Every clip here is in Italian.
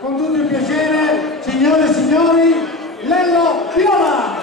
con tutto il piacere, signore e signori, Lello Viola!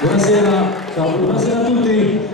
Buonasera, ciao, buonasera a tutti.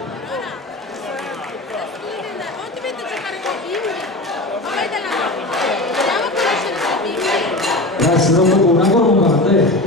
Grazie, dopo una corromante.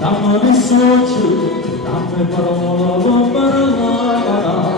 Dammi il socio, dammi parola parlare,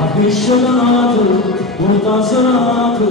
avvicinato, porta serato,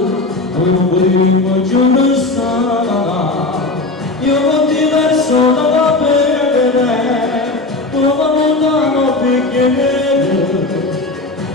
noi non potremmo giù stare. Io ho diverso da bere, come lontano bicchiere,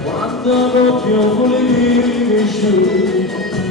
quando doppio volevi giù,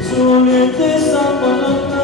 sulle testa palata.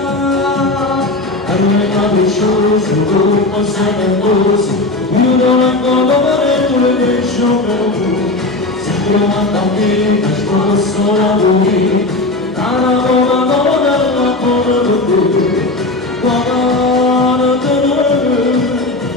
Capriccioso, come sei nervoso, io non ancora vorrei le sciopero, sempre una cammina, sposto la lui, cara buona donna, la buona lui, buona te,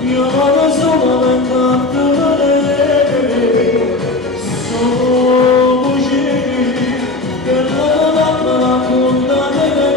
io voglio solamente te, sono così, che la donna racconta di me.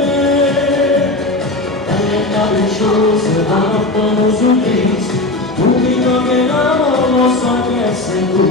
Capriccioso, amano sorriso, l'unico che amo lo so che sei tu.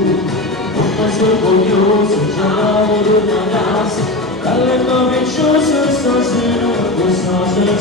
Non sei orgoglioso, già lavoro da casa, dalle capricciose stasera, questa sera.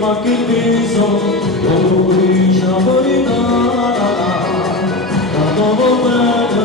Ma che peso, lo briscia verità, da dopo bene,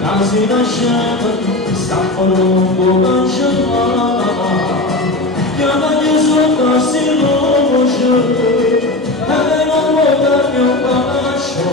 quasi nasceva, sta formando cancellata, chiamagli sotto si conosce, e non vuoi darmi un bacio,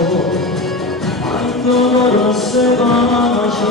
quando loro se bacio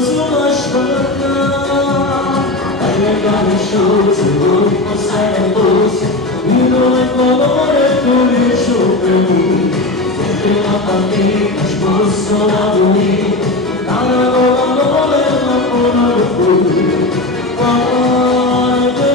sulla spalla. Capriccioso, come sei nervoso, io non è colore tu mi sciopero, sempre una partita, sposto la lui, cara buona la buona lui, guarda,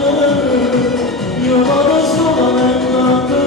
io voglio solamente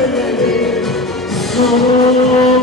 te, sono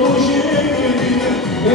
così, e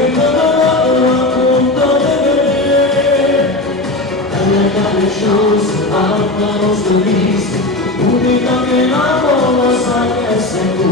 capriccioso, amano sorriso, l'unica che amo lo sai che sei tu.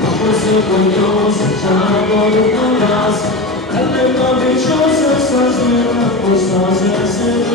Non sei orgoglioso, già lavoro da casa, e le capricciose stasera, questa sera.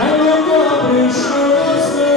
E le capricciose,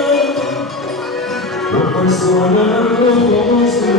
come sono nervose.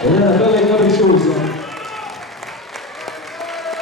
Bella e capricciosa,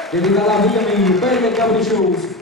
dedicata alla figlia mia, bella e capricciosa.